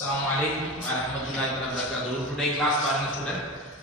Assalamualaikum warahmatullahi wabarakatuh. Today class பாருங்க student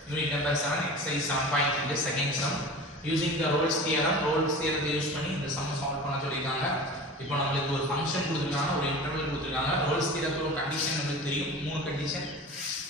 unit number 7 exercise 7.3 the second sum using the Rolle's theorem use பண்ணி இந்த sum solve பண்ண சொல்லிருக்காங்க. இப்போ நமக்கு ஒரு ஃபங்க்ஷன் கொடுத்திருக்காங்க, ஒரு இன்டர்வல் கொடுத்திருக்காங்க. Rolle's theoremல ஒரு கண்டிஷன் நமக்கு தெரியும், மூணு கண்டிஷன்.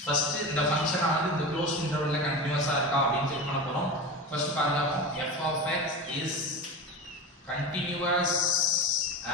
ஃபர்ஸ்ட் இந்த ஃபங்க்ஷன் ஆனது இந்த க்ளோஸ் இன்டர்வல்ல கண்டினியூஸா இருக்கா அப்படினு செக் பண்ண போறோம். ஃபர்ஸ்ட் பாருங்க f of x is continuous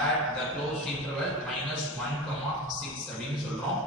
at the closed interval -1, 6 அப்படினு சொல்றோம்.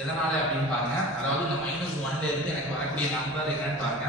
எதனால அப்படினு பாருங்க, அதாவது இந்த -1 ல இருந்து எனக்கு வரக்கூடிய நம்பர் என்னன்னு பாருங்க.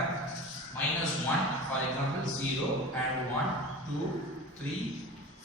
-1 for example 0 and 1 2 3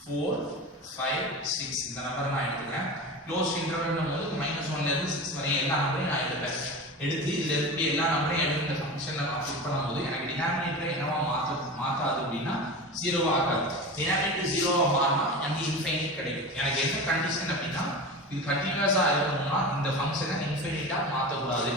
4 5 6 இந்த நம்பர் நான் எடுத்துக்கிறேன். க்ளோஸ்ட் இன்டர்வல்னும் போது -1 ல இருந்து 6 வரை எல்லா நம்பரையும் நான் எடுப்பேன். எடுத்து இதுல இருக்க எல்லா நம்பரையும் எடுத்து இந்த ஃபங்க்ஷன்ல நான் புட் பண்ணும்போது எனக்கு டினாமினேட்டர் என்னவா மாத்தாது அப்படினா 0 ஆகாது. டினாமினேட்டர் 0 ஆ மாறினா எனக்கு இன்ஃபைனைட் கிடைக்கும். எனக்கு என்ன கண்டிஷன் அப்படினா இது கண்டினியூஸா இருக்கணும்னா இந்த ஃபங்க்ஷனை இன்ஃபைனைட்டா மாத்த கூடாது.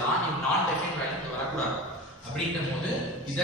நான் டெஃபைன் வேல்யூ வரக்கூடாது. அப்படிங்கும்போது இத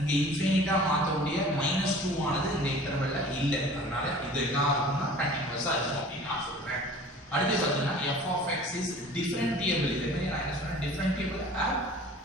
இங்க இன்ஃபைனைட்டா மாத்தக்கூடிய -2 ஆனது இந்த இன்டர்வல்ல இல்ல. அதனால இது என்ன ஆகும்னா கண்டினியூஸா இருக்கும் அப்படி நான் சொல்றேன். அடுத்து பாத்தீங்கன்னா f of x is differentiable. இதே நான் என்ன சொல்றேன், differentiable at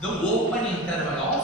the open interval of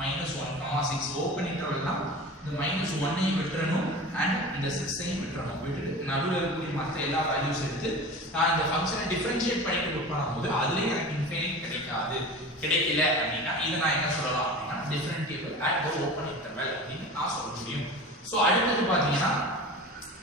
-1, 6. Open இன்டர்வல்னா இந்த -1 ஐ விட்டுறணும் and இந்த 6 ஐ விட்டுறணும். விட்டுட்டு நடுவுல இருக்கக்கூடிய மற்ற எல்லா வேல்யூஸ் எடுத்து நான் இந்த ஃபங்க்ஷனை டிஃபரன்ஷியேட் பண்ணிட்டு புட் பண்ணும்போது அதுலயே எனக்கு இன்ஃபைனைட் கிடைக்காது. கிடைக்கல அப்படினா இத நான் என்ன சொல்லலாம் அப்படினா differentiable at the open interval அப்படின்னு நான் சொல்ல முடியும். சோ அடுத்து பாத்தீங்கன்னா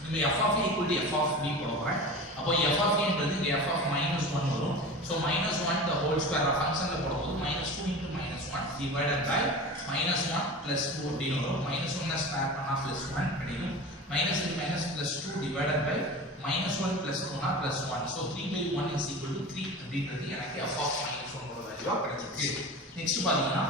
இந்த f of a equal to f of b போட போறேன். அப்போ f of a ன்றது இங்க f of -1 வரும். சோ -1 the whole square ஃபங்க்ஷன்ல போடும்போது -2 into -1 divided by -1 plus 2 அப்படின்னு வரும். -1 ஸ்கொயர் பண்ணா +1 கிடைக்கும். -3 +2 divided by -1 plus 2 னா +1. So 3/1 is equal to 3 அப்படின்றது எனக்கு f of -1 ஓட வேல்யூவா கிடைச்சிருக்கு. நெக்ஸ்ட் பாத்தீங்கன்னா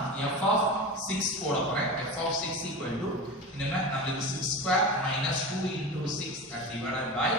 f of 6 போட போறேன். f of 6 equal to என்னன்னா நமக்கு 6 square minus 2 into 6 divided by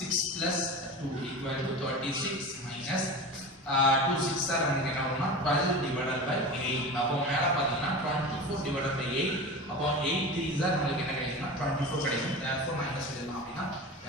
6 plus 2 equal to 36 minus 2 6 R நமக்கு என்ன வரும்னா 12 divided by 8. அப்போ மேல பாத்தீங்கன்னா 24 divided by 8. அப்போ 8 3s ஆர் நமக்கு என்ன கிடைக்கும்னா 24 கிடைக்கும். therefore மைனஸ் எழுதலாம் அப்படினா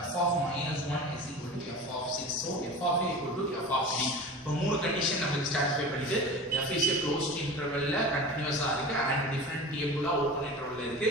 f of -1 is equal to f of 6. so f of a equal to f of b. இப்போ மூணு கண்டிஷன் நமக்கு சாட்டிஸ்ஃபை பண்ணிட்டு f is a closed intervalல கண்டினியூஸா இருக்கு and differentiable open intervalல இருக்கு.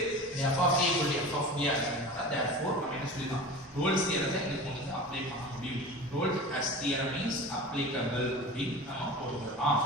f of a equal to f of b ஆகிறதுனால therefore நம்ம என்ன சொல்லிடலாம், Rolle's theorem இதுக்கு வந்து அப்ளை பண்ண முடியும். Rolle's theorem is applicable அப்படின்னு நம்ம போட்டுக்கலாம்.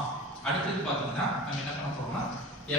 அடுத்து பாத்தீங்கன்னா நம்ம என்ன பண்ண போறோம்னா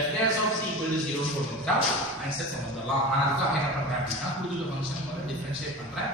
f dash of c equal to 0 போட்டுட்டா ஆன்சர் பண்ணலாம். நான் அதுக்காக என்ன பண்றேன் அப்படினா கொடுத்த ஃபங்க்ஷனை முதல்ல டிஃபரன்ஷியேட் பண்றேன்.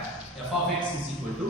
f of x is equal to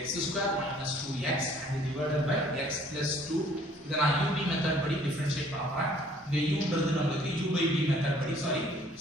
x square minus 2x and divided by x plus 2. இத நான் u b மெத்தட் படி டிஃபரன்ஷியேட் பண்ண போறேன். இங்க u ன்றது நமக்கு u by b மெத்தட் படி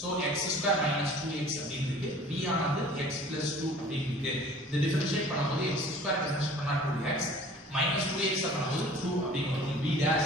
so x square minus 2x அப்படினு இருக்கு. b ஆனது x plus 2 அப்படினு இருக்கு. இத டிஃபரன்ஷியேட் பண்ணும்போது x square டிஃபரன்ஷியேட் பண்ணா 2x minus 2x பண்ணும்போது 2 அப்படினு வரும். b dash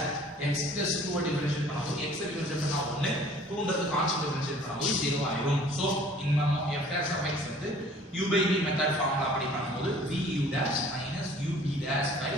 x plus 2 differentiate பண்ணும்போது x டிஃபரன்ஷியேட் பண்ணா 1, 2 ன்றது கான்ஸ்டன்ட் டிஃபரன்ஷியேட் பண்ணும்போது 0 ஆயிடும். சோ இந்த f dash of x வந்து u by b method formula அப்படி பண்ணும்போது v u dash minus u b dash by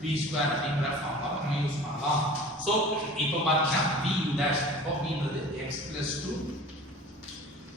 v square அப்படிங்கற ஃபார்முலா நம்ம யூஸ் பண்ணலாம். சோ இப்போ பாத்தீங்கன்னா v u dash அப்போ v ன்றது x plus 2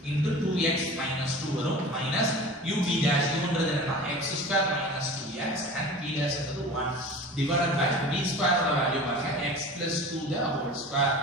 into 2x minus 2 வரும் minus u b dash ன்றது என்னன்னா x square minus 2x and b dash ன்றது 1 divided by b square ஓட வேல்யூ பாருங்க x plus 2 the whole square.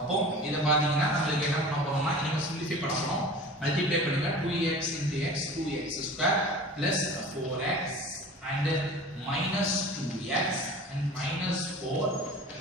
அப்போ இத பாத்தீங்கன்னா நமக்கு என்ன பண்ண போறோம்னா இனிமே சிம்பிளிஃபை பண்ண போறோம். மல்டிப்ளை பண்ணுங்க 2x into x 2x square plus 4x and minus 2x and minus 4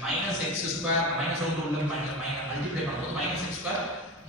minus x square minus 1 உள்ள மல்டிப்ளை பண்ணும்போது minus x square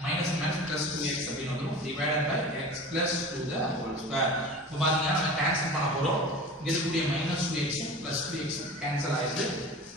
minus plus 2x அப்படினு வரும் divided by x plus 2 the whole square. இப்போ பாத்தீங்கன்னா நம்ம cancel பண்ண போறோம். இங்க இருக்கக்கூடிய minus 2x plus 2x cancel ஆயிடுது.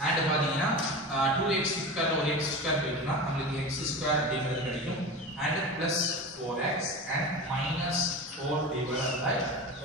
and பாத்தீங்கன்னா 2x ஸ்கொயர் ஒரு x ஸ்கொயர் போயிடுனா நமக்கு x ஸ்கொயர் அப்படிங்கிறது கிடைக்கும் and plus 4x and minus 4 divided by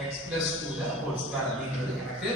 x plus 2 the whole square அப்படிங்கிறது எனக்கு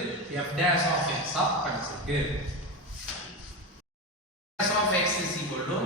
f dash of x கிடைச்சிருக்கு. dash of x is equal to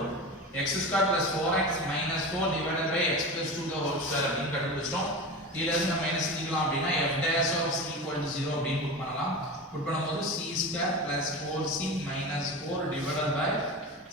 x square plus 4x minus 4 divided by x plus 2 the whole square அப்படின்னு கண்டுபிடிச்சோம். இதுல இருந்து நம்ம என்ன செஞ்சிடலாம் அப்படினா f dash of c equal to 0 அப்படின்னு புட் பண்ணலாம். புட் பண்ணும்போது c square plus 4c minus 4 divided by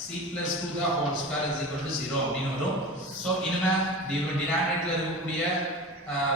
c plus 2 the whole square is equal to 0 அப்படின்னு வரும். சோ இனிமே டினாமினேட்டர்ல இருக்கக்கூடிய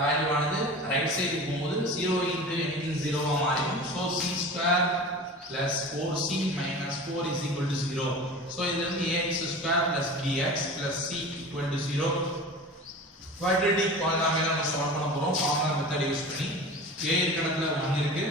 வேல்யூ ஆனது ரைட் சைடுக்கு போகும்போது 0 into anything 0 ஆ மாறிடும். So c square plus 4c minus 4 is equal to 0. So this is ax square plus bx plus c equal to 0. Quadratic polynomial நம்ம solve பண்ண போறோம் ஃபார்முலா மெத்தட் யூஸ் பண்ணி. a இருக்க இடத்துல 1 இருக்கு,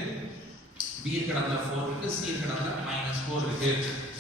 b இருக்க இடத்துல 4 இருக்கு, c இருக்க இடத்துல -4 இருக்கு.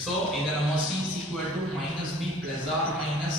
So இத நம்ம c is equal to -b plus or minus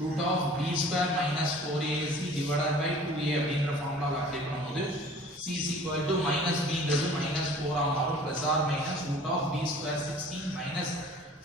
root of b square minus 4ac divided by 2a அப்படிங்கற ஃபார்முலாவை அப்ளை பண்ணும்போது c is equal to -b ன்றது -4 ஆ மாறும் plus or minus root of b square 16 minus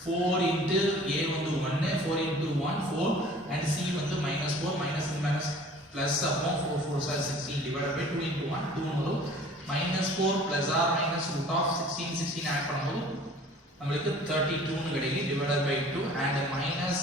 4 into a வந்து 1 4 into 1 4 and c வந்து -4 minus minus plus upon 4 4 are 16 divided by 2 into 1 2 வரும் -4 plus or minus root of 16 16 add பண்ணும்போது நமக்கு 32 னு கிடைக்கும் divided by 2 and minus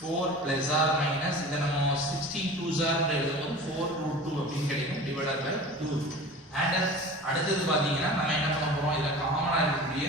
4 plus or minus இத நம்ம 16 2s are எழுதும்போது 4 root 2 அப்படி கிடைக்கும் divided by 2 and அடுத்து பாத்தீங்கன்னா நம்ம என்ன பண்ண போறோம் இதுல காமனா இருக்கக்கூடிய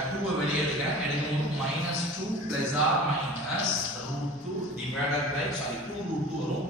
2 வெளிய எடுக்கும்போது -2 plus or minus root 2 divided by 2 root 2 வரும்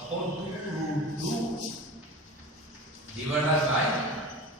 அப்போ 2 root 2 divided by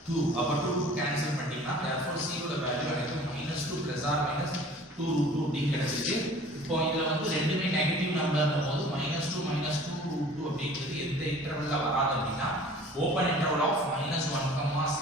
2 அப்ப 2 கேன்சல் பண்ணிட்டீங்கன்னா therefore c ஓட வேல்யூ எனக்கு -2 plus or minus 2 root 2 அப்படி கிடைச்சிருக்கு. இப்போ இதுல வந்து ரெண்டுமே நெகட்டிவ் நம்பர்னும் போது -2 -2 root 2 அப்படிங்கிறது எந்த இன்டர்வல்ல வராது அப்படினா ஓபன் இன்டர்வல் ஆஃப் -1,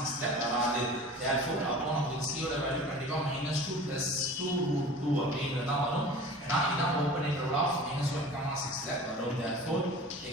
6 ல வராது. therefore அப்போ நமக்கு c ஓட வேல்யூ கண்டிப்பா -2 plus 2 root 2 அப்படிங்கிறது தான் வரும். ஏன்னா இதான் ஓபன் இன்டர்வல் ஆஃப் -1, 6 ல வரும். therefore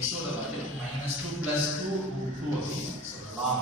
x ஓட வேல்யூ -2 plus 2 root 2 அப்படி சொல்லலாம்.